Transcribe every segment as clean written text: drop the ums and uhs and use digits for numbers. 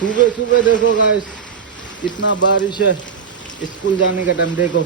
सुबह सुबह देखो गाइस कितना बारिश है। स्कूल जाने का टाइम देखो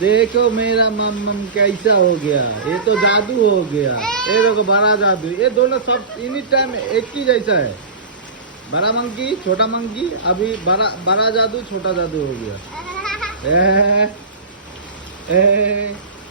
देखो मेरा मम कैसा हो गया। ये तो जादू हो गया। ये देखो बड़ा जादू। ये दोनों सब इन्हीं टाइम एक ही जैसा है। बड़ा मंकी छोटा मंकी। अभी बड़ा जादू छोटा जादू हो गया।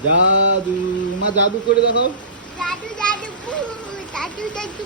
जादू माँ जादू করে দেখাও। जादू जादू जादू जादू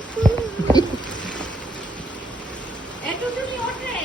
এটু তুমি ওঠে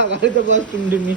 আরে তো বাস টুনটুনি।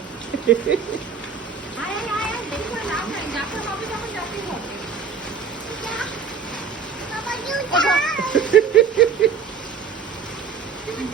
আয় আয় আয় দেখো না না যাতে হবে তখন যাতে হবে বাবা নিউ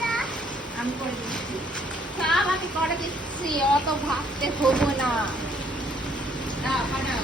যা আমি করে দিচ্ছি সব আমি করে দিচ্ছি অত ভাবতে হবো না না বানাও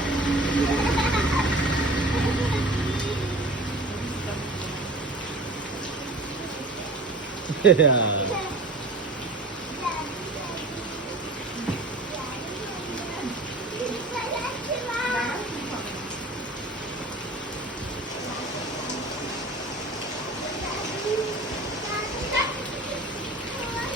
यार